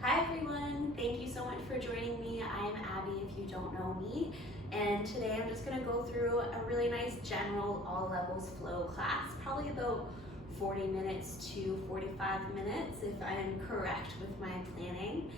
Hi everyone, thank you so much for joining me. I'm Abby if you don't know me, and today I'm just going to go through a really nice general all levels flow class, probably about 40 minutes to 45 minutes if I'm correct with my planning.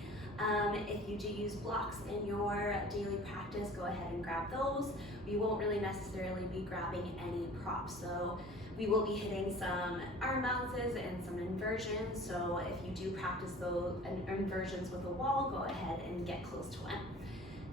If you do use blocks in your daily practice, go ahead and grab those. We won't really necessarily be grabbing any props, so we will be hitting some arm bounces and some inversions. So if you do practice those inversions with a wall, go ahead and get close to one.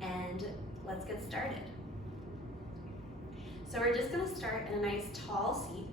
And let's get started. So we're just gonna start in a nice tall seat.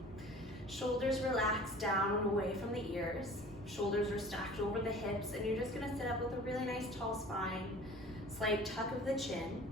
Shoulders relaxed down and away from the ears. Shoulders are stacked over the hips, and you're just gonna sit up with a really nice tall spine, slight tuck of the chin,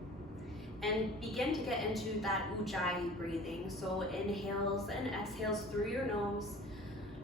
and begin to get into that ujjayi breathing. So inhales and exhales through your nose.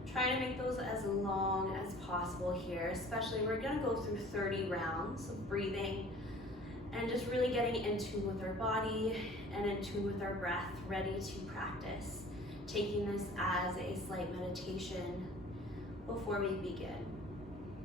Try to make those as long as possible here, especially we're gonna go through 30 rounds of breathing and just really getting in tune with our body and in tune with our breath, ready to practice. Taking this as a slight meditation before we begin.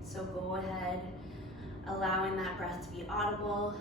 So go ahead, allowing that breath to be audible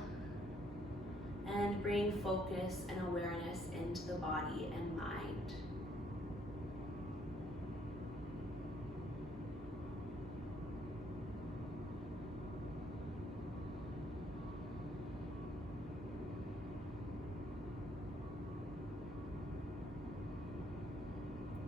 and bring focus and awareness into the body and mind.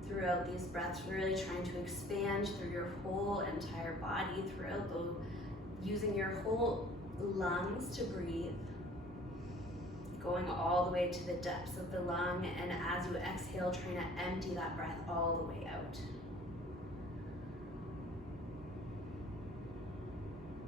Throughout these breaths, we're really trying to expand through your whole entire body, throughout using your whole lungs to breathe, going all the way to the depths of the lung, and as you exhale, trying to empty that breath all the way out.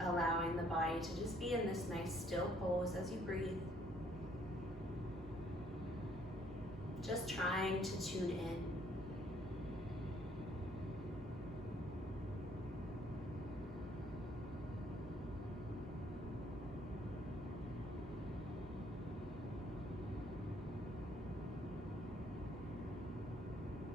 Allowing the body to just be in this nice still pose as you breathe. Just trying to tune in.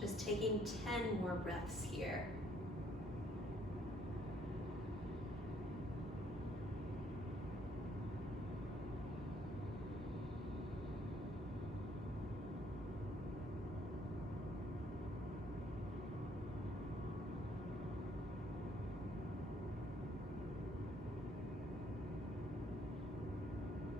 Just taking 10 more breaths here.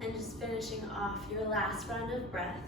And just finishing off your last round of breath.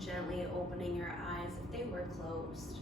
Gently opening your eyes if they were closed.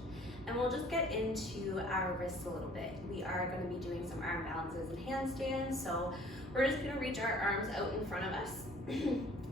And we'll just get into our wrists a little bit. We are going to be doing some arm balances and handstands. So we're just going to reach our arms out in front of us.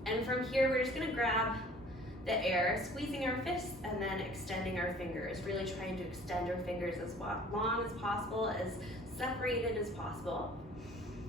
And from here, we're just going to grab the air, squeezing our fists and then extending our fingers, really trying to extend our fingers as long as possible, as separate separated as possible.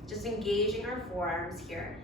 Just engaging our forearms here.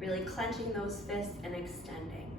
Really clenching those fists and extending.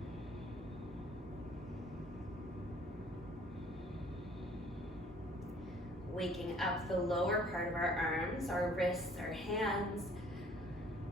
Waking up the lower part of our arms, our wrists, our hands,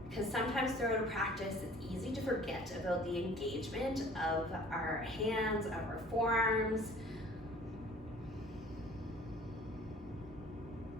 because sometimes throughout a practice it's easy to forget about the engagement of our hands, of our forearms.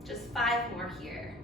Just 5 more here.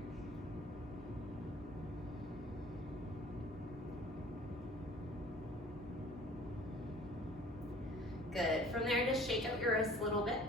Good. From there, just shake out your wrists a little bit.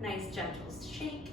Nice gentle shake.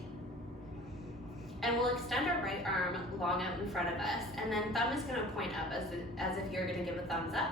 And we'll extend our right arm long out in front of us, and then thumb is going to point up as if you're going to give a thumbs up.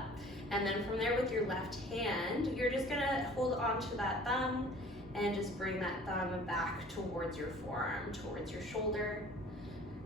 And then from there with your left hand, you're just going to hold on to that thumb and just bring that thumb back towards your forearm, towards your shoulder.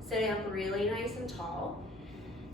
Sitting up really nice and tall.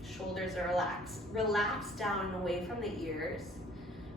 Shoulders are relaxed. Relax down and away from the ears.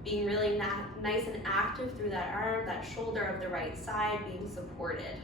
Being really nice and active through that arm, that shoulder of the right side being supported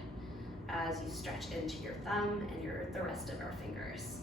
as you stretch into your thumb and the rest of our fingers.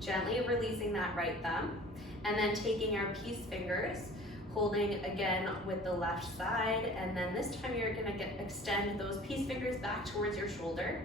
Gently releasing that right thumb, and then taking our peace fingers, holding again with the left side, and then this time you're gonna extend those peace fingers back towards your shoulder.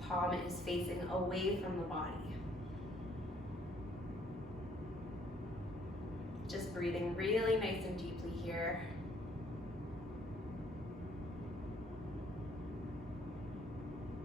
Palm is facing away from the body. Just breathing really nice and deeply here.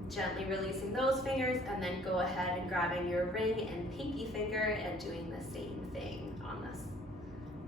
Gently releasing those fingers, and then go ahead and grabbing your ring and pinky finger and doing the same thing on this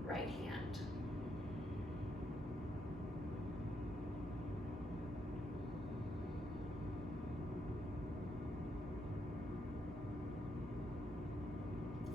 right hand.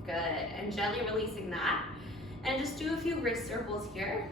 Good, and gently releasing that. And just do a few wrist circles here.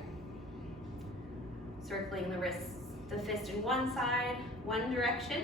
Circling the wrists, the fist in one side, one direction,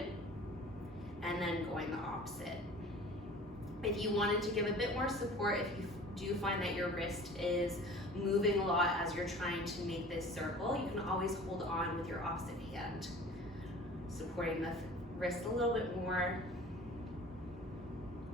and then going the opposite. If you wanted to give a bit more support, if you do find that your wrist is moving a lot as you're trying to make this circle, you can always hold on with your opposite hand, supporting the wrist a little bit more.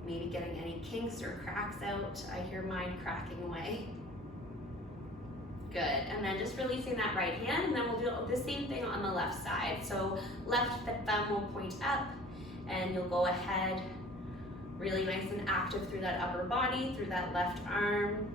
Maybe getting any kinks or cracks out. I hear mine cracking away. Good, and then just releasing that right hand, and then we'll do the same thing on the left side. So left thumb will point up, and you'll go ahead, really nice and active through that upper body, through that left arm,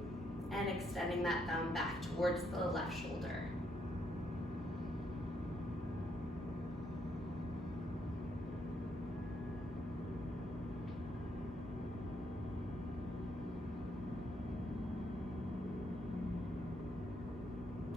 and extending that thumb back towards the left shoulder.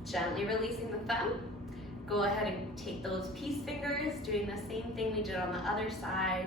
Gently releasing the thumb. Go ahead and take those peace fingers, doing the same thing we did on the other side.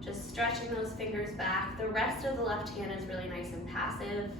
Just stretching those fingers back. The rest of the left hand is really nice and passive.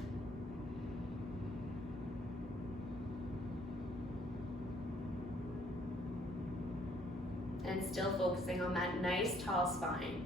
And still focusing on that nice tall spine.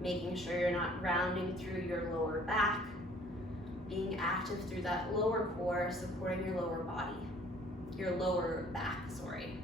Making sure you're not rounding through your lower back. Being active through that lower core, supporting your lower body, your lower back, sorry.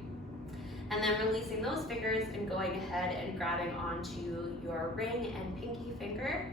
And then releasing those fingers and going ahead and grabbing onto your ring and pinky finger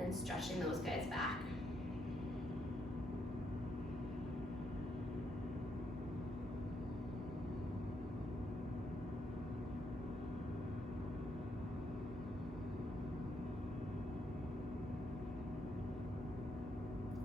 and stretching those guys back.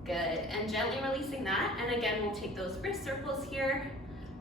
Good, and gently releasing that, and again we'll take those wrist circles here.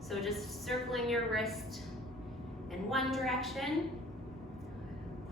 So just circling your wrist in one direction,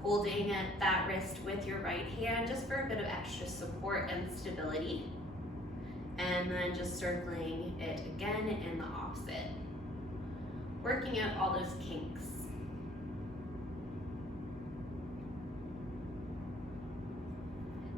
holding that wrist with your right hand just for a bit of extra support and stability, and then just circling it again in the opposite, working out all those kinks.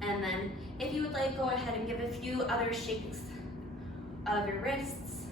And then if you would like, go ahead and give a few other shakes of your wrists.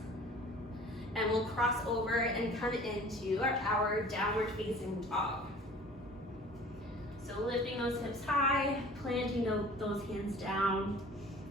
And we'll cross over and come into our downward facing dog. So lifting those hips high, planting those hands down,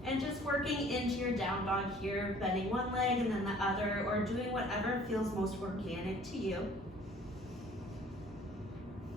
and just working into your down dog here, bending one leg and then the other, or doing whatever feels most organic to you.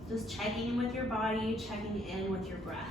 Just checking in with your body, checking in with your breath.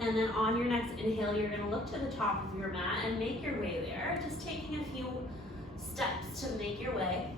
And then on your next inhale, you're gonna look to the top of your mat and make your way there. Just taking a few steps to make your way.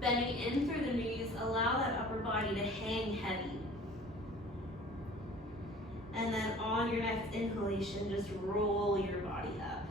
Bending in through the knees, allow that upper body to hang heavy. And then on your next inhalation, just roll your body up.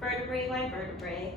Vertebrae by vertebrae.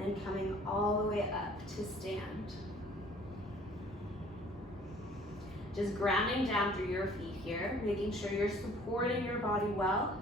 And coming all the way up to stand. Just grounding down through your feet here, making sure you're supporting your body well.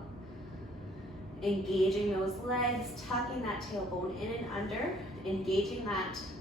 Engaging those legs, tucking that tailbone in and under, engaging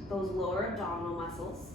those lower abdominal muscles.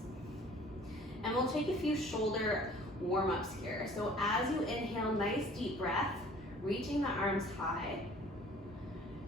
And we'll take a few shoulder warm-ups here. So as you inhale, nice deep breath, reaching the arms high.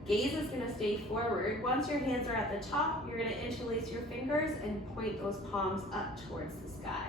Gaze is gonna stay forward. Once your hands are at the top, you're gonna interlace your fingers and point those palms up towards the sky.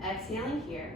Exhaling here.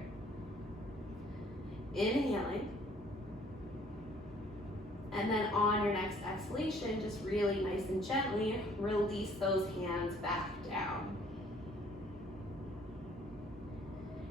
Inhaling. And then on your next exhalation, just really nice and gently release those hands back down.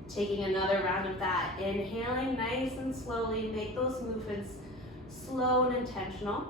Taking another round of that. Inhaling nice and slowly. Make those movements slow and intentional.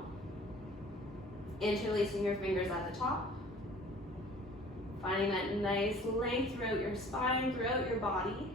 Interlacing your fingers at the top. Finding that nice length throughout your spine, throughout your body.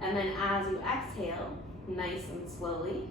And then as you exhale, nice and slowly,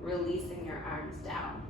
releasing your arms down.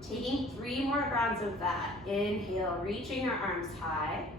Taking 3 more rounds of that. Inhale, reaching your arms high.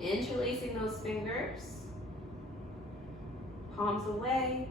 Interlacing those fingers. Palms away.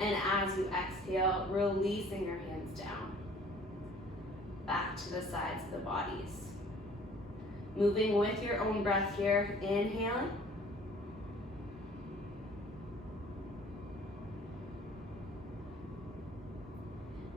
And as you exhale, releasing your hands down. Back to the sides of the bodies. Moving with your own breath here, inhaling.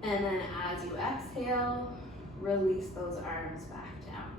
And then as you exhale, release those arms back down.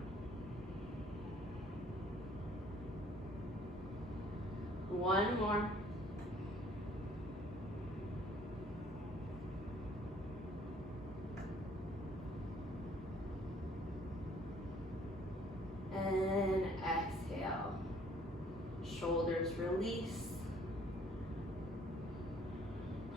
One more. And exhale. Shoulders release.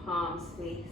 Palms face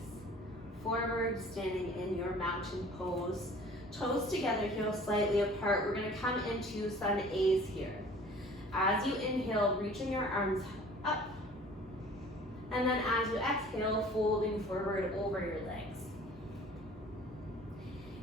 forward, standing in your mountain pose. Toes together, heels slightly apart. We're gonna come into sun A's here. As you inhale, reaching your arms up. And then as you exhale, folding forward over your legs.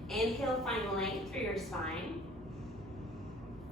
Inhale, find length through your spine.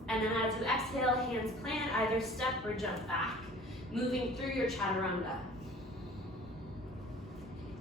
And then as you exhale, hands plant, either step or jump back, moving through your chaturanga.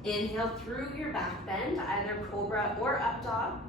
Inhale through your back bend, either cobra or up dog.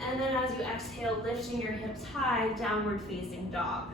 And then as you exhale, lifting your hips high, downward facing dog.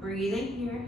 Breathing here.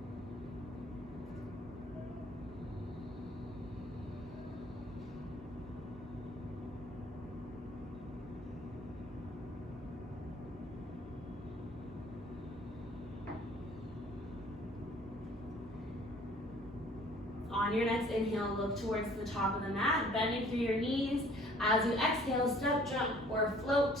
On your next inhale, look towards the top of the mat, bending through your knees. As you exhale, step, jump, or float,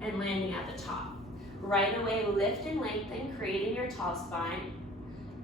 and landing at the top. Right away, lift and lengthen, creating your tall spine.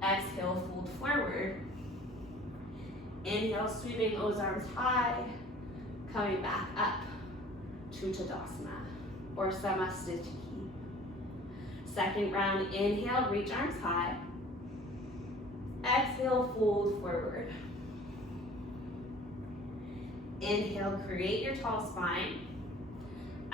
Exhale, fold forward. Inhale, sweeping those arms high, coming back up to Tadasana, or Samasthiti. Second round, inhale, reach arms high. Exhale, fold forward. Inhale, create your tall spine.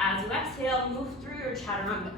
As you exhale, move through your chaturanga.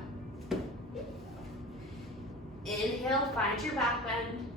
Inhale, find your back bend.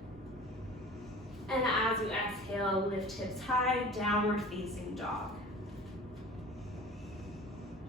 And as you exhale, lift hips high, downward facing dog.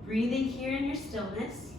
Breathing here in your stillness.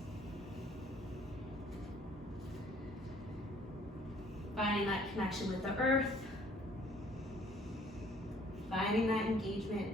Finding that connection with the earth. Finding that engagement.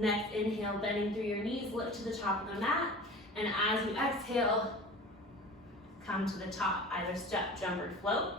Next, inhale, bending through your knees, lift to the top of the mat. And as you exhale, come to the top, either step, jump, or float.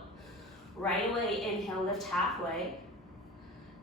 Right away, inhale, lift halfway.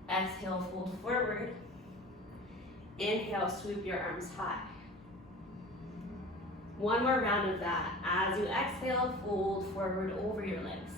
Exhale, fold forward. Inhale, sweep your arms high. One more round of that. As you exhale, fold forward over your legs.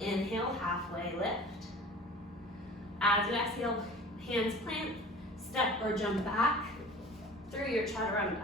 Inhale, halfway lift. As you exhale, hands plant, step or jump back through your chaturanga.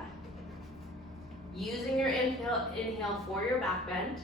Using your inhale for your back bend.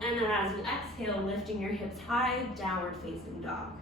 And then as you exhale, lifting your hips high, downward facing dog.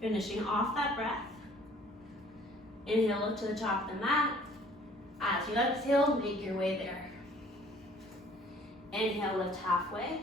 Finishing off that breath. Inhale, look to the top of the mat. As you exhale, make your way there. Inhale, lift halfway.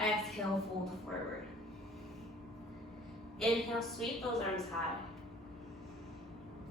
Exhale, fold forward. Inhale, sweep those arms high.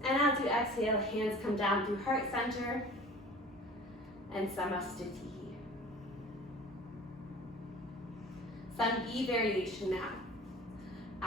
And as you exhale, hands come down through heart center and Samastiti. Sun B variation now.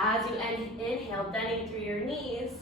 As you inhale, bending through your knees,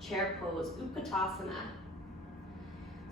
chair pose, Utkatasana.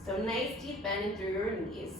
So nice deep bend through your knees.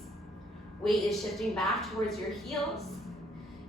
Weight is shifting back towards your heels.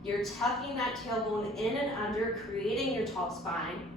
You're tucking that tailbone in and under, creating your tall spine.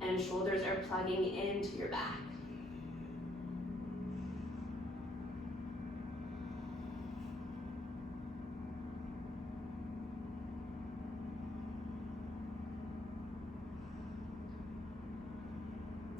And shoulders are plugging into your back.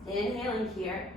Inhaling here.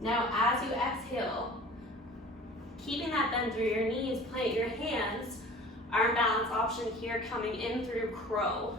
Now as you exhale, keeping that bend through your knees, plant your hands. Arm balance option here coming in through crow.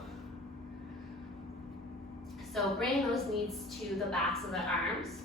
So bring those knees to the backs of the arms.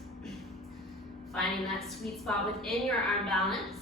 Finding that sweet spot within your arm balance.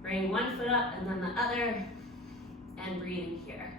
Bring one foot up and then the other, and breathing here.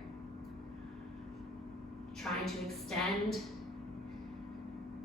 Trying to extend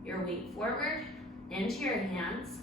your weight forward into your hands,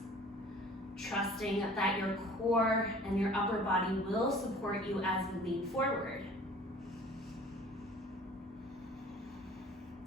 trusting that your core and your upper body will support you as you lean forward.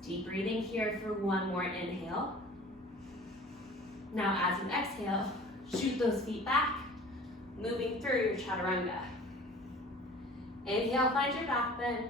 Deep breathing here for one more inhale. Now as you exhale, shoot those feet back, moving through your chaturanga. Inhale, find your back bend.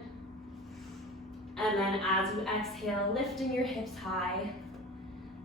And then as you exhale, lifting your hips high,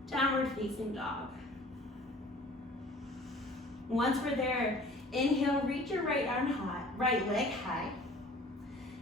downward facing dog. Once we're there, inhale, reach your right arm high, right leg high.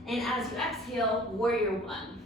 And as you exhale, warrior one.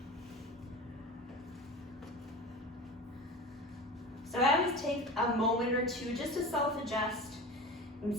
So I always take a moment or two just to self-adjust.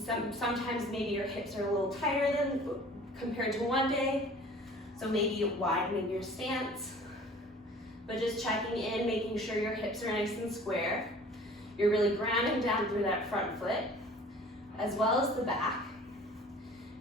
Sometimes maybe your hips are a little tighter than compared to one day. So maybe widening your stance. But just checking in, making sure your hips are nice and square. You're really grounding down through that front foot, as well as the back.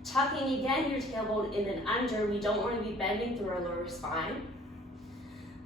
Tucking again your tailbone in and under. We don't want to be bending through our lower spine.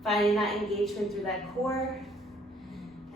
Finding that engagement through that core,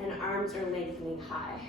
and arms are lengthening high.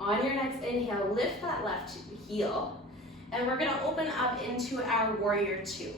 On your next inhale, lift that left heel, and we're gonna open up into our warrior two.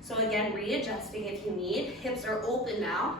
So again, readjusting if you need. Hips are open now.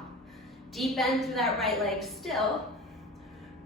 Deep bend through that right leg still.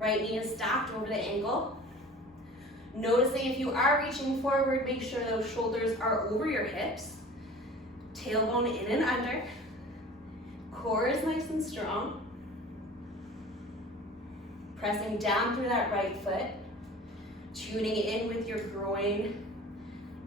Right knee is stacked over the ankle. Noticing if you are reaching forward, make sure those shoulders are over your hips. Tailbone in and under. Core is nice and strong. Pressing down through that right foot. Tuning in with your groin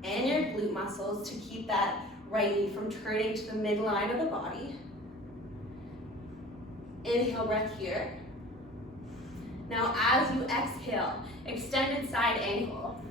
and your glute muscles to keep that right knee from turning to the midline of the body. Inhale, breath here. Now as you exhale, extended side angle.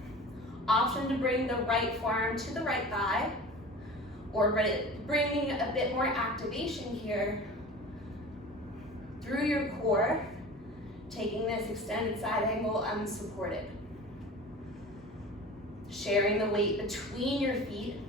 Option to bring the right forearm to the right thigh, or bringing a bit more activation here through your core, taking this extended side angle unsupported. Sharing the weight between your feet,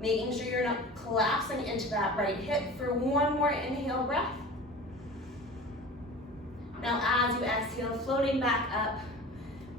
making sure you're not collapsing into that right hip for one more inhale breath. Now as you exhale, floating back up,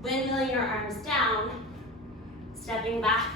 windmilling your arms down, stepping back,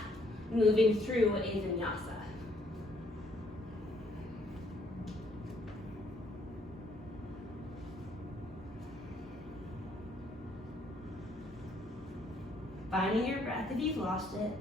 moving through a vinyasa. Finding your breath if you've lost it.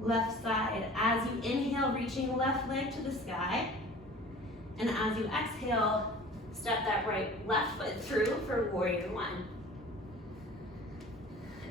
Left side, as you inhale, reaching left leg to the sky. And as you exhale, step that left foot through for warrior one.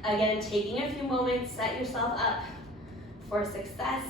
Again, taking a few moments, set yourself up for success,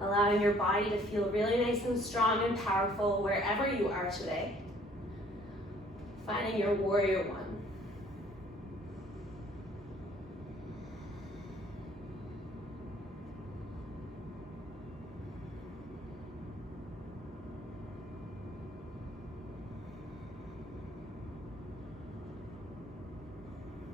allowing your body to feel really nice and strong and powerful wherever you are today. Finding your warrior one.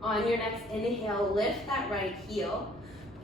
On your next inhale, lift that right heel,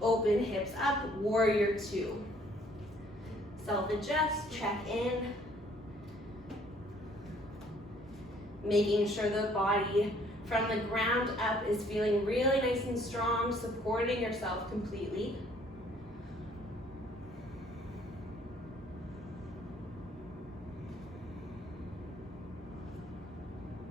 open hips up, warrior two. Self-adjust, check in. Making sure the body from the ground up is feeling really nice and strong, supporting yourself completely.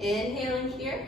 Inhaling here.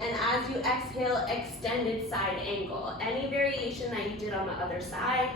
And as you exhale, extended side angle. Any variation that you did on the other side.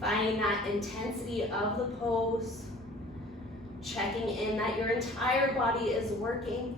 Finding that intensity of the pose. Checking in that your entire body is working.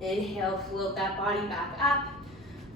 Inhale, float that body back up.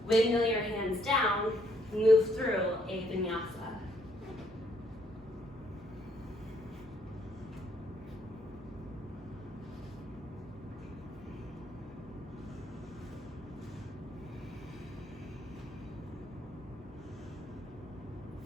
Windmill your hands down. Move through a vinyasa.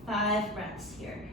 Five breaths here.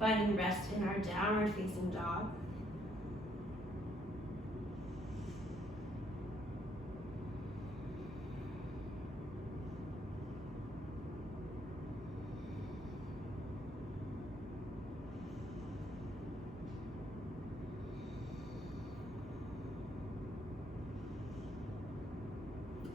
Finding rest in our downward facing dog.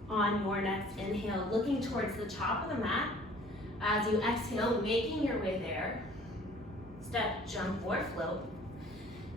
On your next inhale, looking towards the top of the mat. As you exhale, making your way there. Step, jump, or float.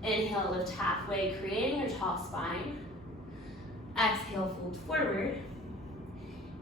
Inhale, lift halfway, creating your tall spine. Exhale, fold forward.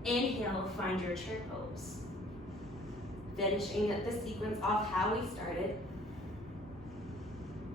Inhale, find your chair pose. Finishing the sequence off how we started.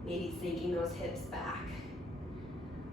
Maybe sinking those hips back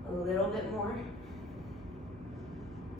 a little bit more.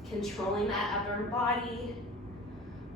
Controlling that upper body.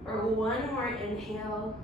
For one more inhale.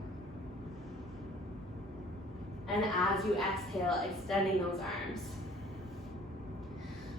And as you exhale, extending those arms.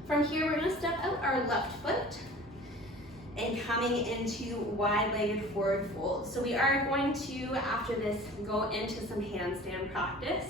From here, we're gonna step out our left foot and coming into wide-legged forward fold. So we are going to, after this, go into some handstand practice.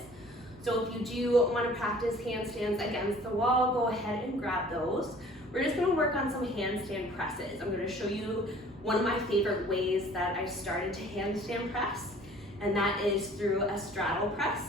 So if you do want to practice handstands against the wall, go ahead and grab those. We're just going to work on some handstand presses. I'm going to show you one of my favorite ways that I started to handstand press, and that is through a straddle press.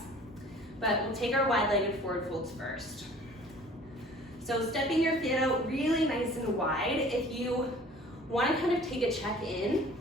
But we'll take our wide-legged forward folds first. So stepping your feet out really nice and wide. If you want to kind of take a check-in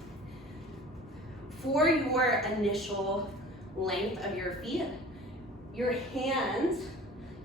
for your initial length of your feet, your hands,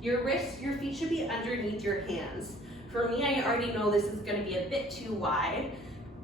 your wrists, your feet should be underneath your hands. For me, I already know this is going to be a bit too wide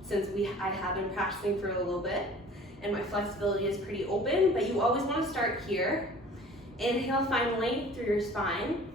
since I have been practicing for a little bit and my flexibility is pretty open, but you always want to start here. Inhale, find length through your spine.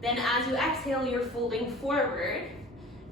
Then as you exhale, you're folding forward.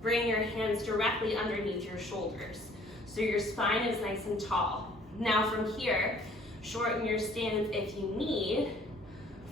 Bring your hands directly underneath your shoulders. So your spine is nice and tall. Now from here, shorten your stance if you need,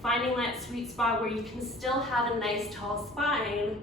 finding that sweet spot where you can still have a nice tall spine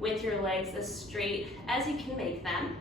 with your legs as straight as you can make them.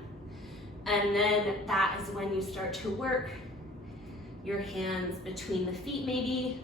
And then that is when you start to work your hands between the feet maybe,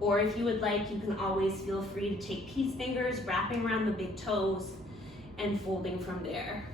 or if you would like, you can always feel free to take peace fingers, wrapping around the big toes and folding from there.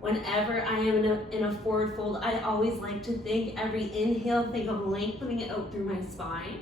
Whenever I am in a forward fold, I always like to think every inhale, think of lengthening it out through my spine.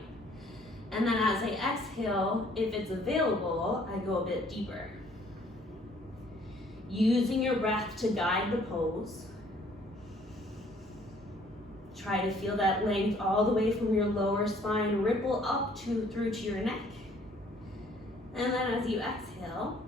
And then as I exhale, if it's available, I go a bit deeper. Using your breath to guide the pose. Try to feel that length all the way from your lower spine, ripple up through to your neck. And then as you exhale,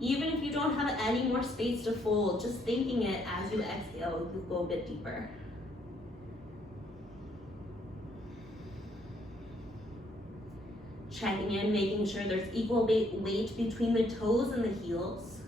even if you don't have any more space to fold, just thinking it as you exhale, you go a bit deeper. Checking in, making sure there's equal weight between the toes and the heels.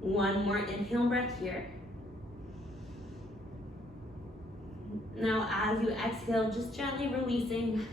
One more inhale breath here. Now as you exhale, just gently releasing,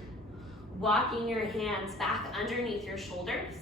walking your hands back underneath your shoulders.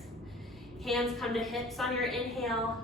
Hands come to hips on your inhale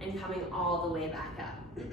and coming all the way back up.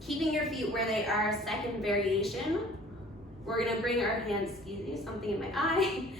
Keeping your feet where they are, second variation. We're gonna bring our hands, excuse me, something in my eye.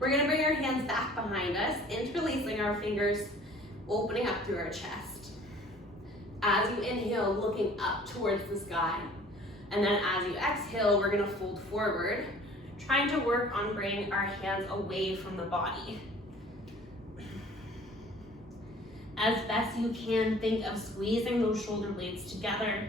We're gonna bring our hands back behind us, interlacing our fingers, opening up through our chest. As you inhale, looking up towards the sky. And then as you exhale, we're gonna fold forward, trying to work on bringing our hands away from the body. As best you can, think of squeezing those shoulder blades together,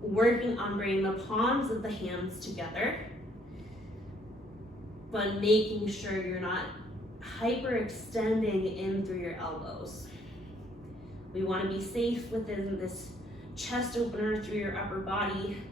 working on bringing the palms of the hands together, but making sure you're not hyperextending in through your elbows. We want to be safe within this chest opener through your upper body,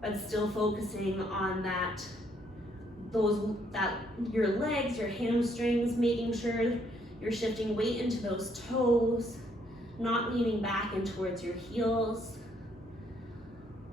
but still focusing on your legs, your hamstrings, making sure you're shifting weight into those toes, not leaning back in towards your heels.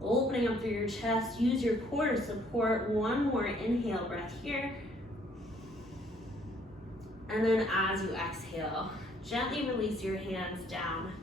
Opening up through your chest, use your core to support. One more inhale breath here. And then as you exhale, gently release your hands down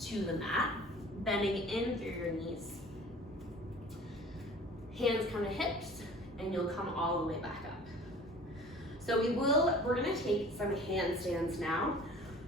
to the mat, bending in through your knees. Hands come to hips, and you'll come all the way back up. So we're gonna take some handstands now.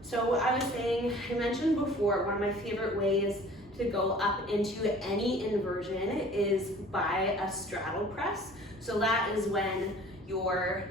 So I was saying, I mentioned before, one of my favorite ways to go up into any inversion is by a straddle press. So that is when you're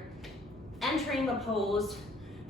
entering the pose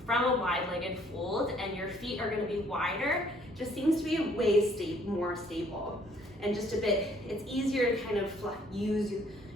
from a wide-legged fold and your feet are gonna be wider. Just seems to be way more stable. And just a bit, it's easier to kind of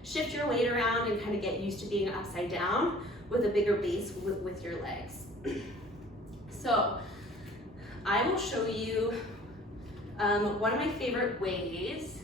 shift your weight around and kind of get used to being upside down with a bigger base with your legs. So I will show you One of my favorite ways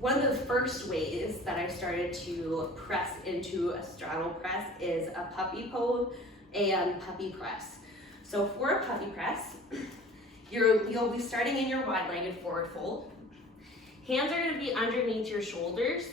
one of the first ways that I started to press into a straddle press is a puppy pose and puppy press. So for a puppy press, you'll be starting in your wide-legged forward fold. Hands are gonna be underneath your shoulders,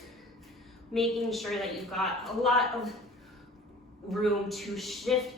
making sure that you've got a lot of room to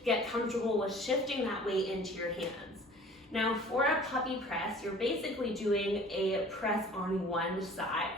get comfortable with shifting that weight into your hands. Now for a puppy press, you're basically doing a press on one side.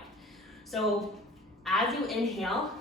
So as you inhale,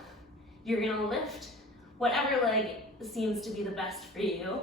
you're gonna lift whatever leg seems to be the best for you.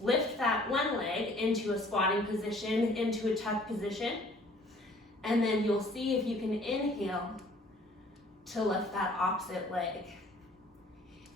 Lift that one leg into a squatting position, into a tuck position, and then you'll see if you can inhale to lift that opposite leg.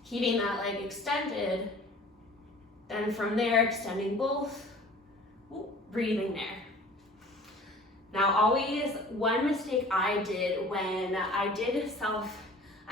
Keeping that leg extended, then from there, extending both, breathing there. Now always, one mistake I did when I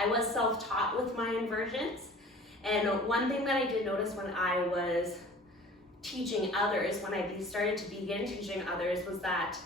was self-taught with my inversions, and one thing that I did notice when I was teaching others, when I started to begin teaching others, was that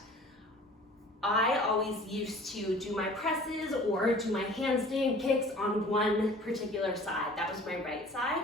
I always used to do my presses or do my handstand kicks on one particular side. That was my right side,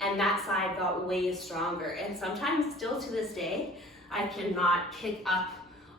and that side got way stronger. And sometimes, still to this day, I cannot kick up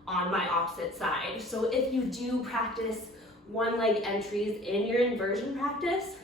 on my opposite side. So if you do practice one leg entries in your inversion practice,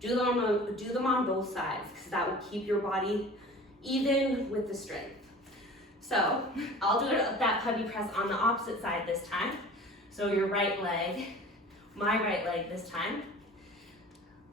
do them on both sides, because that will keep your body even with the strength. So I'll do that puppy press on the opposite side this time. So your right leg, my right leg this time.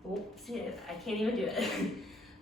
Oh, see it, I can't even do it.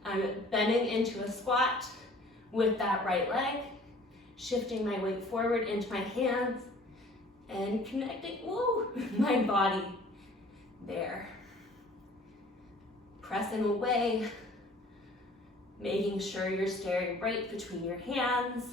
I'm bending into a squat with that right leg, shifting my weight forward into my hands and connecting, my body there. Pressing away, making sure you're staring right between your hands,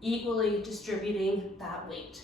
equally distributing that weight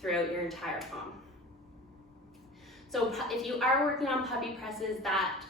throughout your entire arm. So if you are working on puppy presses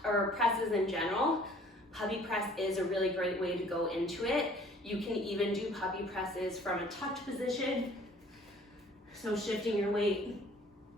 or presses in general, puppy press is a really great way to go into it. You can even do puppy presses from a tucked position. So shifting your weight,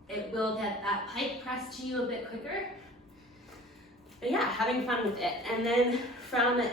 it will get that pike press to you a bit quicker. But yeah, having fun with it. And then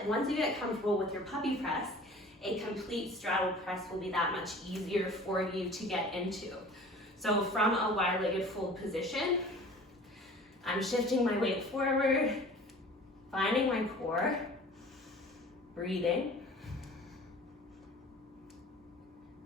once you get comfortable with your puppy press, a complete straddle press will be that much easier for you to get into. So from a wide-legged fold position, I'm shifting my weight forward, finding my core, breathing.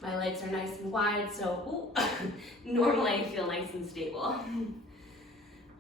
My legs are nice and wide, so normally I feel nice and stable.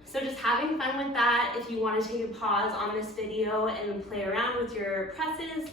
So just having fun with that. If you want to take a pause on this video and play around with your presses,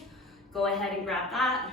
go ahead and grab that.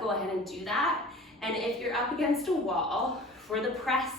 Go ahead and do that. And if you're up against a wall, for the press,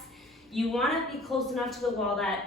you want to be close enough to the wall that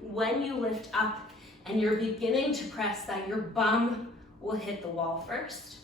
when you lift up and you're beginning to press, that your bum will hit the wall first.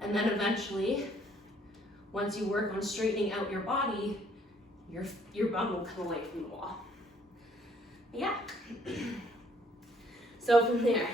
And then eventually, once you work on straightening out your body, your bum will come away from the wall. Yeah. So from there,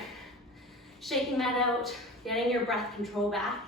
shaking that out, getting your breath control back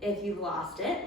if you've lost it.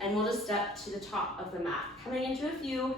And we'll just step to the top of the mat, coming into a few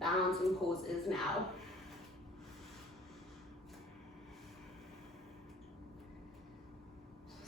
balancing poses now.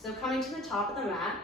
So coming to the top of the mat,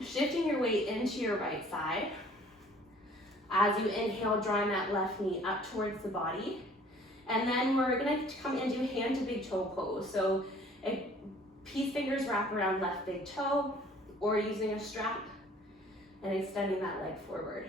shifting your weight into your right side. As you inhale, drawing that left knee up towards the body. And then we're gonna come into hand to big toe pose. So peace fingers wrap around left big toe, or using a strap and extending that leg forward.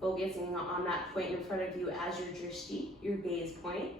Focusing on that point in front of you as your drishti, your gaze point.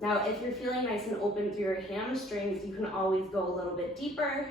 Now, if you're feeling nice and open through your hamstrings, you can always go a little bit deeper,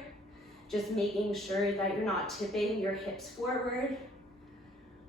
just making sure that you're not tipping your hips forward.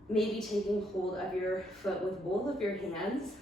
Maybe taking hold of your foot with both of your hands,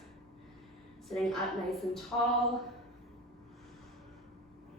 sitting up nice and tall.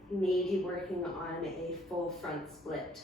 Maybe working on a full front split.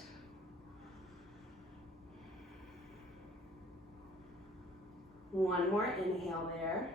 One more inhale there.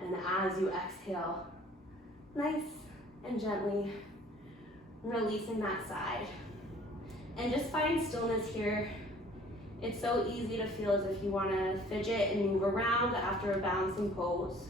And as you exhale, nice and gently releasing that side. And just find stillness here. It's so easy to feel as if you want to fidget and move around after a balancing pose.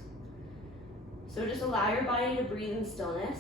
So just allow your body to breathe in stillness,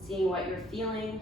seeing what you're feeling,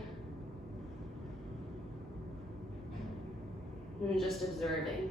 and just observing.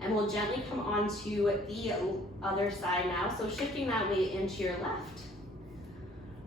And we'll gently come onto the other side now. So shifting that weight into your left,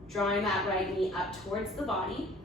drawing that right knee up towards the body,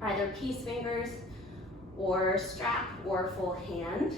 either peace fingers or strap or full hand.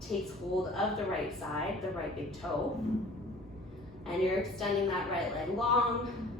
Takes hold of the right side, the right big toe. And you're extending that right leg long,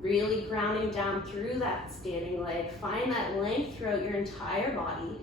really grounding down through that standing leg. Find that length throughout your entire body.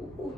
Ooh.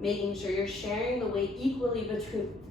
Making sure you're sharing the weight equally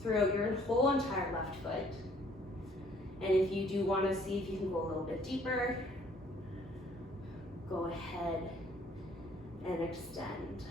throughout your whole entire left foot. And if you do want to see if you can go a little bit deeper, go ahead and extend.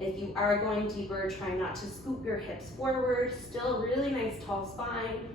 If you are going deeper, try not to scoop your hips forward. Still really nice tall spine.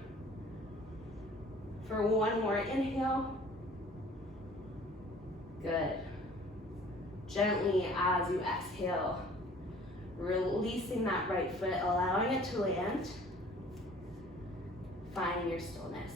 For one more inhale. Good. Gently as you exhale, releasing that right foot, allowing it to land. Finding your stillness.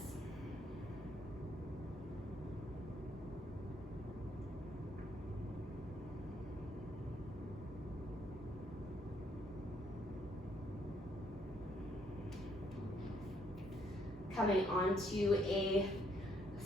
Coming onto a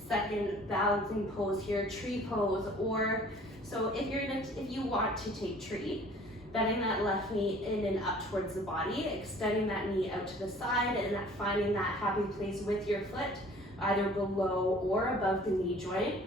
second balancing pose here, tree pose, or so if you want to take tree, bending that left knee in and up towards the body, extending that knee out to the side, and finding that happy place with your foot, either below or above the knee joint.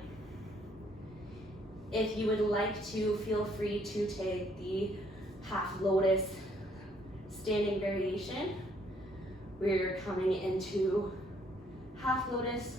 If you would like to, feel free to take the half lotus standing variation, where you're coming into half lotus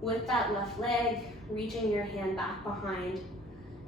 with that left leg, reaching your hand back behind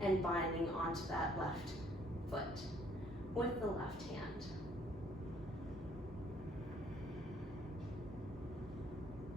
and binding onto that left foot with the left hand.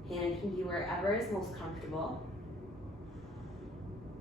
Hand can be wherever is most comfortable.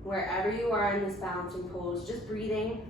Wherever you are in this balancing pose, just breathing.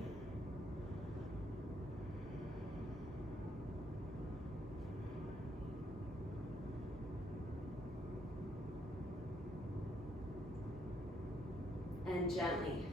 And gently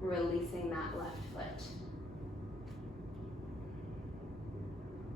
releasing that left foot.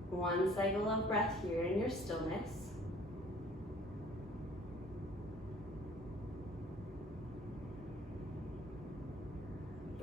One cycle of breath here in your stillness.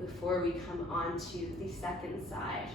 Before we come on to the second side.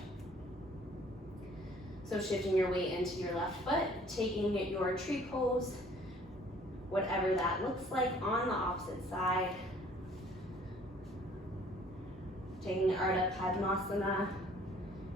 So shifting your weight into your left foot, taking your tree pose, whatever that looks like on the opposite side. Taking the Ardha Padmasana,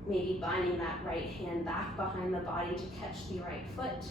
maybe binding that right hand back behind the body to catch the right foot.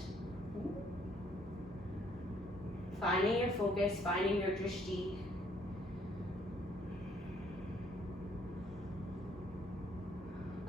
Finding your focus, finding your drishti.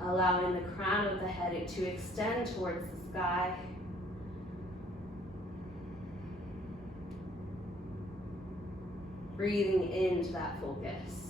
Allowing the crown of the head to extend towards the sky. Breathing into that focus.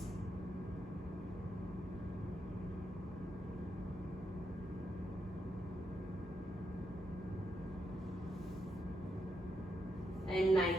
And nice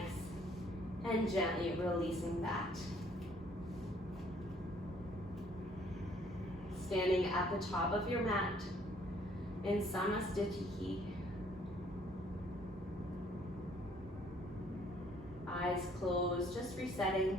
and gently releasing that. Standing at the top of your mat in Samasthiti. Eyes closed, just resetting.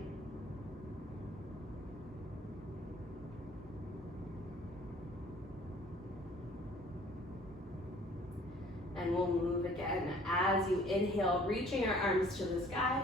And we'll move again as you inhale, reaching your arms to the sky.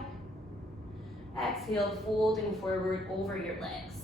Exhale, folding forward over your legs.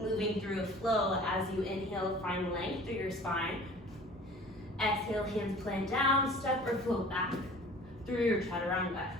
Moving through a flow as you inhale, find length through your spine. Exhale, hands plant down, step or float back through your chaturanga.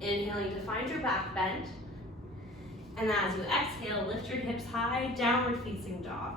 Inhaling to find your back bend. And as you exhale, lift your hips high, downward facing dog.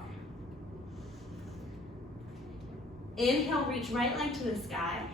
Inhale, reach right leg to the sky.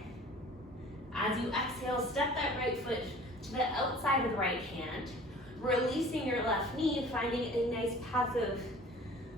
As you exhale, step that right foot to the outside of the right hand, releasing your left knee, finding a nice passive,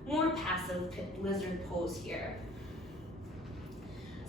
more passive lizard pose here.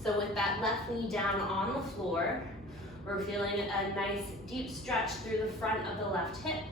So with that left knee down on the floor, we're feeling a nice deep stretch through the front of the left hip,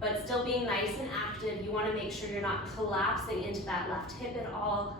but still being nice and active. You want to make sure you're not collapsing into that left hip at all,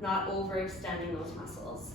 not overextending those muscles.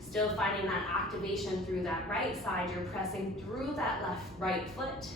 Still finding that activation through that right side. You're pressing through that right foot.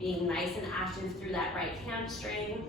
Being nice and active through that right hamstring.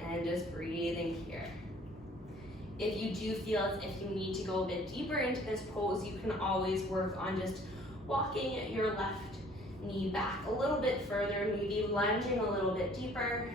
And just breathing here. If you do feel as if you need to go a bit deeper into this pose, you can always work on just walking your left knee back a little bit further, maybe lunging a little bit deeper.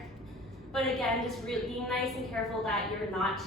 But again, just really being nice and careful that you're not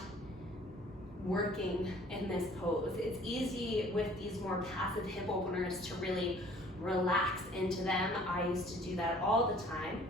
working in this pose. It's easy with these more passive hip openers to really relax into them. I used to do that all the time.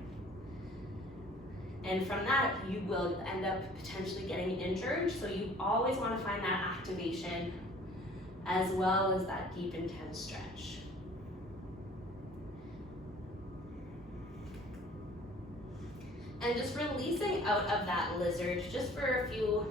And from that, you will end up potentially getting injured. So you always want to find that activation as well as that deep, intense stretch. And just releasing out of that lizard, just for a few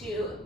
to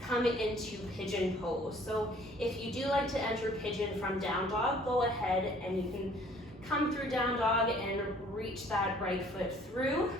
come into pigeon pose. So if you do like to enter pigeon from down dog, go ahead and you can come through down dog and reach that right foot through,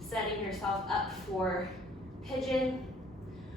setting yourself up for pigeon,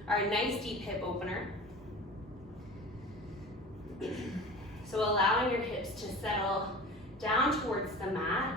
our nice deep hip opener. So allowing your hips to settle down towards the mat.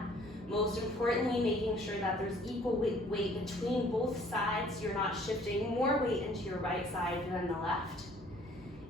Most importantly, making sure that there's equal weight between both sides. You're not shifting more weight into your right side than the left.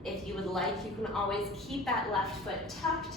If you would like, you can always keep that left foot tucked,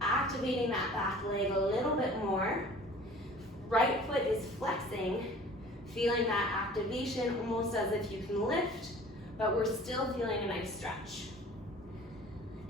activating that back leg a little bit more. Right foot is flexing, feeling that activation almost as if you can lift, but we're still feeling a nice stretch.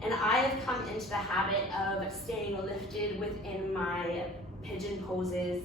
And I have come into the habit of staying lifted within my pigeon poses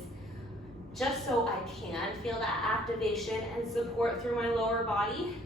just so I can feel that activation and support through my lower body.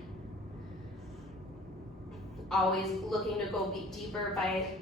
Always looking to go deeper by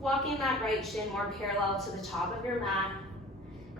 walking that right shin more parallel to the top of your mat,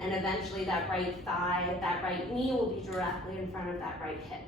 and eventually that right thigh, that right knee will be directly in front of that right hip.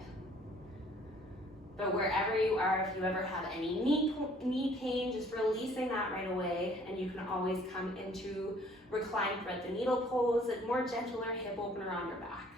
But wherever you are, if you ever have any knee pain, just releasing that right away, and you can always come into recline thread the needle pose, a more gentler hip opener on your back.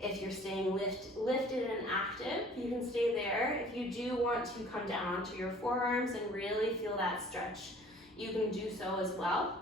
If you're staying lifted and active, you can stay there. If you do want to come down onto your forearms and really feel that stretch, you can do so as well.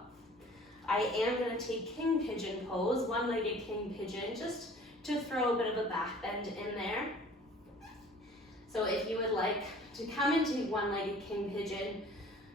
I am going to take king pigeon pose, one-legged king pigeon, just to throw a bit of a back bend in there. So if you would like to come into one-legged king pigeon,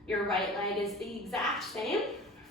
your right leg is the exact same.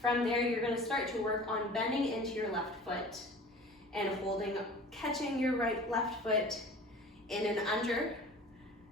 From there, you're going to start to work on bending into your left foot and holding, catching your left foot in and under,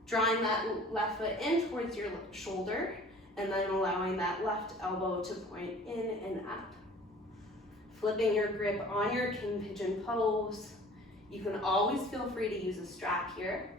drawing that left foot in towards your shoulder, and then allowing that left elbow to point in and up. Flipping your grip on your king pigeon pose. You can always feel free to use a strap here.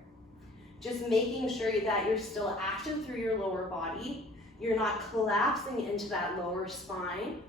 Just making sure that you're still active through your lower body. You're not collapsing into that lower spine.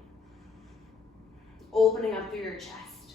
Opening up through your chest.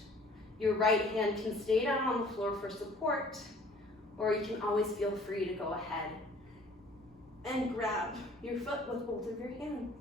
Your right hand can stay down on the floor for support, or you can always feel free to go ahead and grab your foot with both of your hands.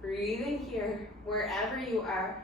Breathing here, wherever you are.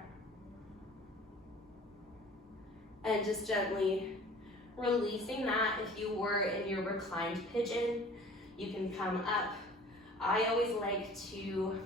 And just gently releasing that. If you were in your reclined pigeon, you can come up. I always like to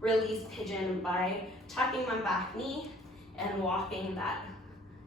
release pigeon by tucking my back knee and walking that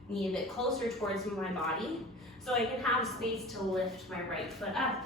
knee a bit closer towards my body. So I can have space to lift my right foot up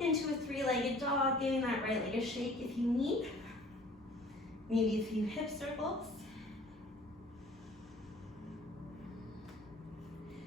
into a three-legged dog, giving that right leg a shake if you need. Maybe a few hip circles.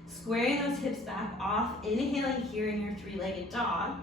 Squaring those hips back off, inhaling here in your three-legged dog.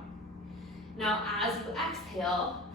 Now as you exhale,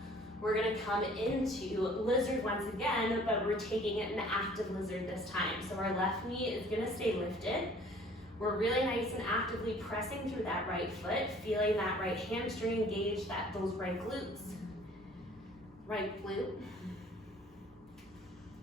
we're gonna come into lizard once again, but we're taking it an active lizard this time. So our left knee is gonna stay lifted. We're really nice and actively pressing through that right foot, feeling that right hamstring engage, those right glutes. Right glute.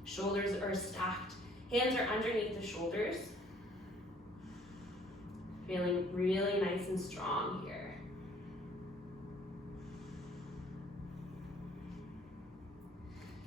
Shoulders are stacked. Hands are underneath the shoulders. Feeling really nice and strong here.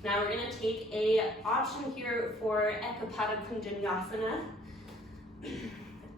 Now we're gonna take a option here for Ekapada Kunjanyasana.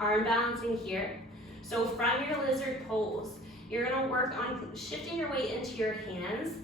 Arm balancing here. So from your lizard pose, you're gonna work on shifting your weight into your hands,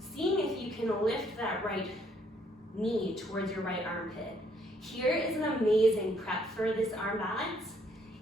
seeing if you can lift that right knee towards your right armpit. Here is an amazing prep for this arm balance.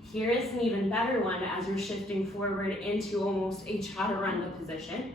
Here is an even better one as you're shifting forward into almost a chaturanga position.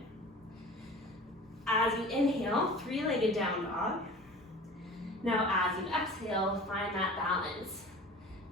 As you inhale, three-legged down dog. Now as you exhale, find that balance.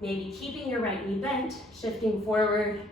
Maybe keeping your right knee bent, shifting forward,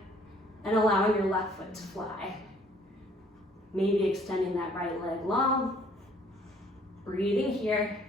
and allowing your left foot to fly. Maybe extending that right leg long. Breathing here.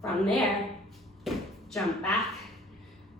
From there, jump back,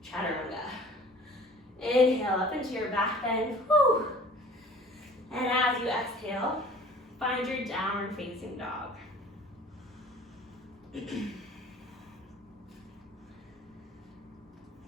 chaturanga. Inhale up into your back bend. Whew. And as you exhale, find your downward facing dog.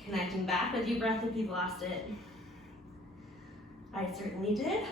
Connecting back with your breath if you've lost it. I certainly did.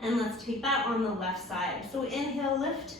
And let's take that on the left side. So inhale, lift,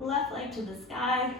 left leg to the sky.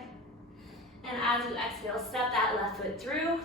And as you exhale, step that left foot through.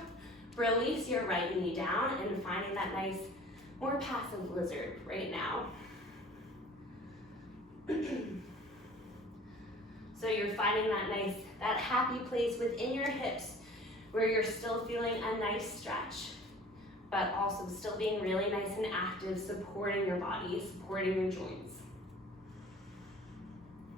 Release your right knee down and finding that nice, more passive lizard right now. So you're finding that happy place within your hips where you're still feeling a nice stretch, but also still being really nice and active, supporting your body, supporting your joints.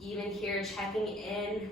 Even here, checking in,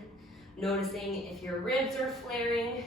noticing if your ribs are flaring,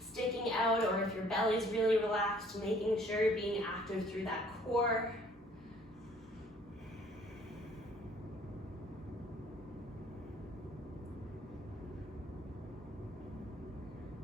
sticking out, or if your belly's really relaxed, making sure you're being active through that core.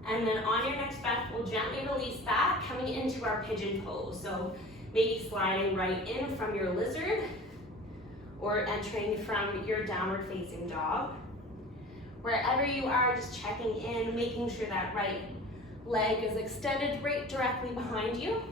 And then on your next breath, we'll gently release that, coming into our pigeon pose. So maybe sliding right in from your lizard, or entering from your downward facing dog. Wherever you are, just checking in, making sure that right leg is extended right directly behind you.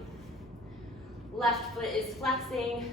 Left foot is flexing.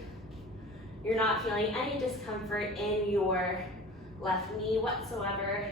You're not feeling any discomfort in your left knee whatsoever.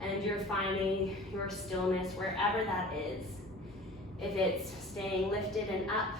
And you're finding your stillness wherever that is. If it's staying lifted and up,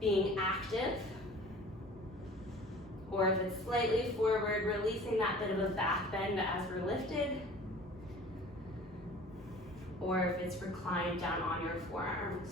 being active, or if it's slightly forward, releasing that bit of a back bend as we're lifted, or if it's reclined down on your forearms.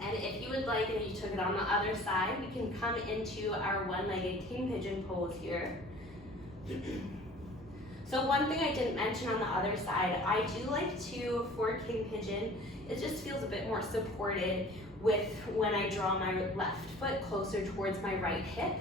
And if you would like, and you took it on the other side, we can come into our one-legged king pigeon pose here. So one thing I didn't mention on the other side, I do like to, for king pigeon, it just feels a bit more supported with when I draw my left foot closer towards my right hip.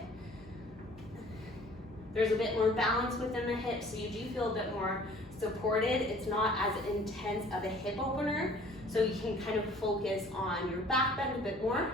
There's a bit more balance within the hip, so you do feel a bit more supported. It's not as intense of a hip opener, so you can kind of focus on your back bend a bit more.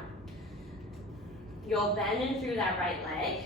You'll bend in through that right leg,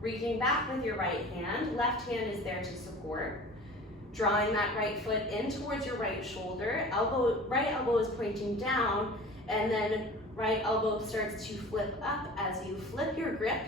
reaching back with your right hand. Left hand is there to support. Drawing that right foot in towards your right shoulder, right elbow is pointing down, and then right elbow starts to flip up as you flip your grip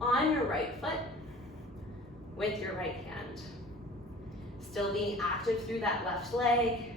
on your right foot with your right hand. Still being active through that left leg,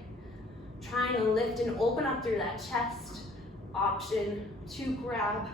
trying to lift and open up through that chest. Option to grab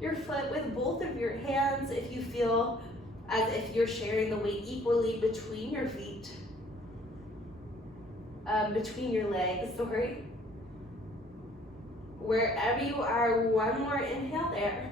your foot with both of your hands if you feel as if you're sharing the weight equally between your feet, between your legs, sorry. Wherever you are, one more inhale there.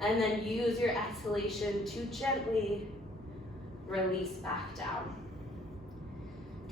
And then use your exhalation to gently release back down.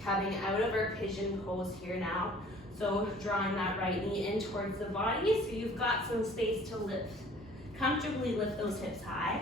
Coming out of our pigeon pose here now. So drawing that right knee in towards the body so you've got some space to lift. Comfortably lift those hips high.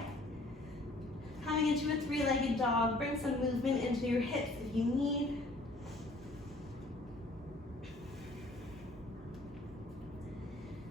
Coming into a three-legged dog, bring some movement into your hips if you need.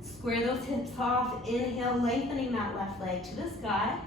Square those hips off, inhale, lengthening that left leg to the sky.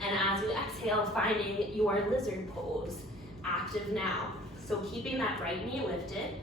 And as you exhale, finding your lizard pose, active now. So keeping that right knee lifted.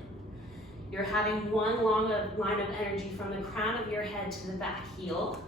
You're having one long line of energy from the crown of your head to the back heel.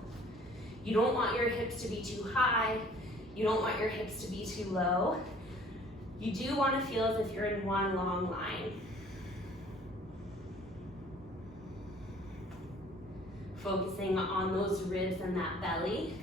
You don't want your hips to be too high. You don't want your hips to be too low. You do want to feel as if you're in one long line. Focusing on those ribs and that belly.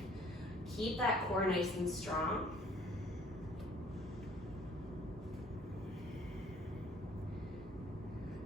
Keep that core nice and strong.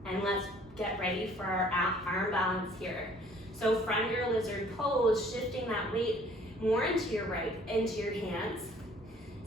And let's get ready for our arm balance here. So from your lizard pose, shifting that weight more into your right, into your hands.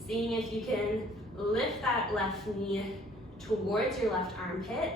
Seeing if you can lift that left knee towards your left armpit.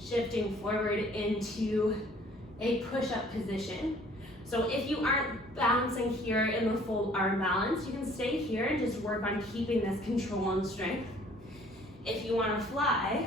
Shifting forward into a push-up position. So if you aren't balancing here in the full arm balance, you can stay here and just work on keeping this control and strength. If you want to fly,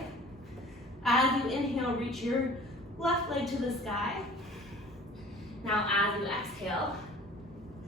as you inhale, reach your left leg to the sky. Now as you exhale,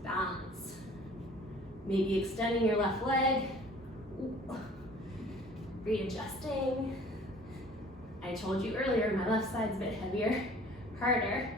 balance. Maybe extending your left leg, readjusting. I told you earlier, my left side's a bit heavier, harder.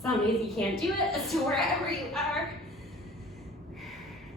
Some days you can't do it, so wherever you are,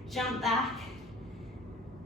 jump back,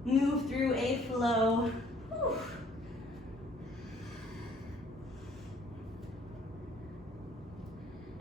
move through a flow. Whew.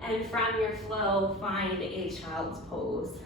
And from your flow, find a child's pose.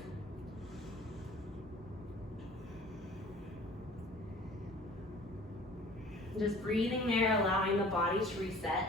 Just breathing there, allowing the body to reset.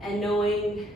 And knowing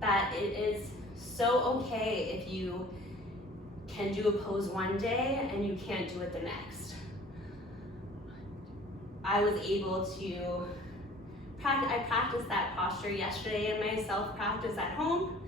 that it is so okay if you can do a pose one day and you can't do it the next. I was able to I practiced that posture yesterday in my self-practice at home,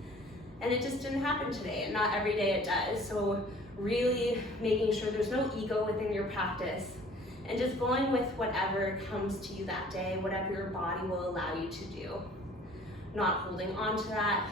and it just didn't happen today, and not every day it does. So really making sure there's no ego within your practice, and just going with whatever comes to you that day, whatever your body will allow you to do. Not holding on to that,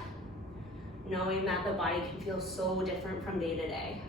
knowing that the body can feel so different from day to day.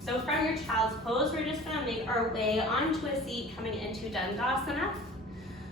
So from your child's pose, we're just gonna make our way onto a seat, coming into Dandasana.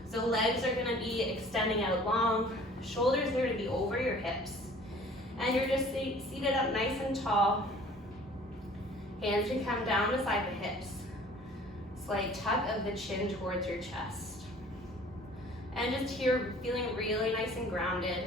So legs are gonna be extending out long, shoulders are gonna be over your hips. And you're just seated up nice and tall. Hands can come down beside the hips. Slight tuck of the chin towards your chest. And just here, feeling really nice and grounded.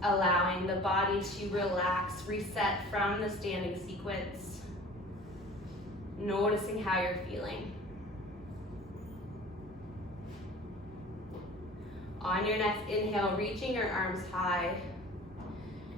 Allowing the body to relax, reset from the standing sequence. Noticing how you're feeling. On your next inhale, reaching your arms high.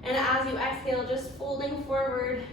And as you exhale, just folding forward,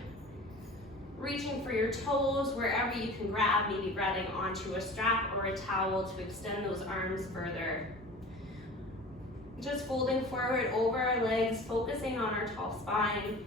reaching for your toes wherever you can grab, maybe grabbing onto a strap or a towel to extend those arms further. Just folding forward over our legs, focusing on our tall spine.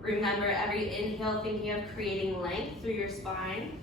Remember, every inhale, thinking of creating length through your spine.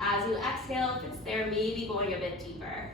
As you exhale, if it's there, maybe going a bit deeper.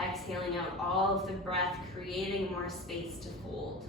Exhaling out all of the breath, creating more space to fold.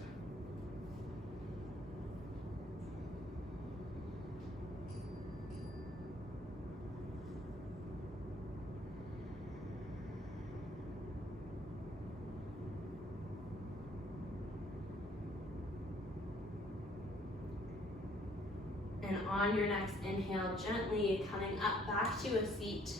And on your next inhale, gently coming up back to a seat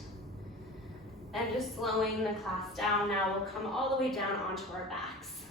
and just slowing the class down. Now we'll come all the way down onto our backs.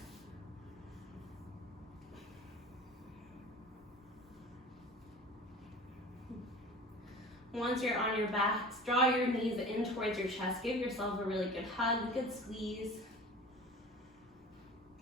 Once you're on your backs, draw your knees in towards your chest. Give yourself a really good hug, a good squeeze.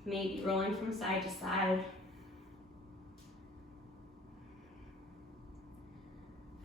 Maybe rolling from side to side.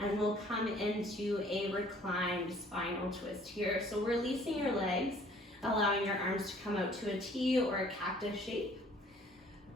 And we'll come into a reclined spinal twist here. So releasing your legs, allowing your arms to come out to a T or a cactus shape.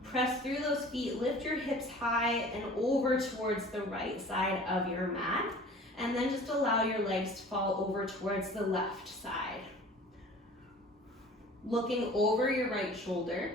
Press through those feet, lift your hips high and over towards the right side of your mat. And then just allow your legs to fall over towards the left side. Looking over your right shoulder.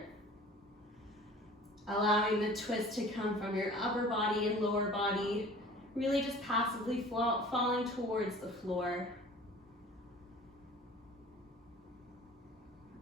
Allowing the twist to come from your upper body and lower body. Really just passively falling towards the floor.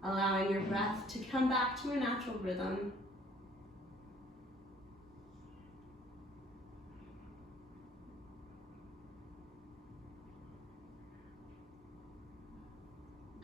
Allowing your breath to come back to a natural rhythm.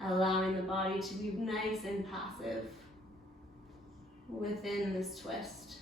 Allowing the body to be nice and passive within this twist.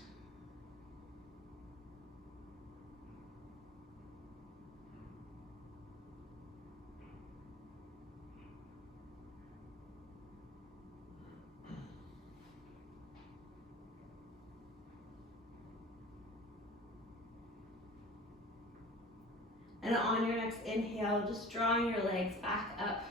And on your next inhale, just drawing your legs back up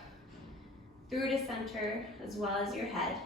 through to center as well as your head.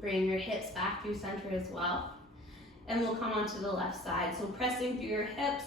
Bring your hips back through center as well. And we'll come onto the left side. So pressing through your hips,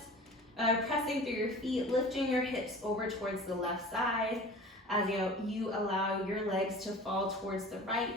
pressing through your feet, lifting your hips over towards the left side as you allow your legs to fall towards the right.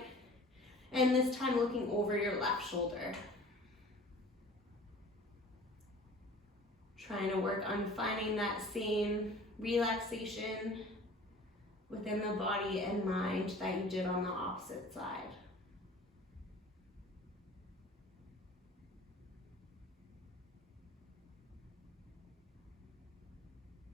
And this time looking over your left shoulder. Trying to work on finding that same relaxation within the body and mind that you did on the opposite side.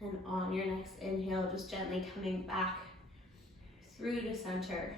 And on your next inhale, just gently coming back through to center.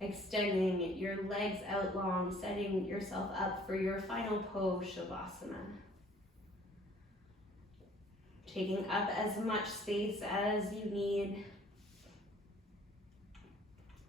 Extending your legs out long, setting yourself up for your final pose, Shavasana. Taking up as much space as you need.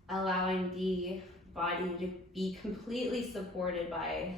Allowing the body to be completely supported by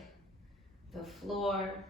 the floor.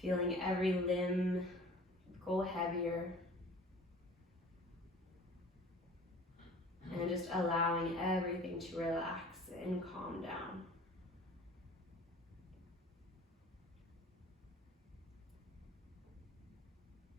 Feeling every limb go heavier. And just allowing everything to relax and calm down.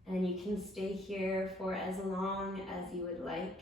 And you can stay here for as long as you would like.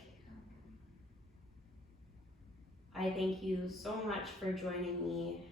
I thank you so much for joining me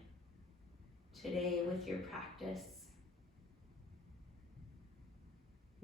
today with your practice.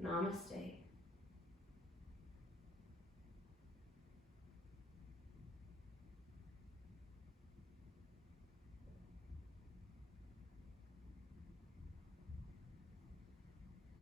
Namaste.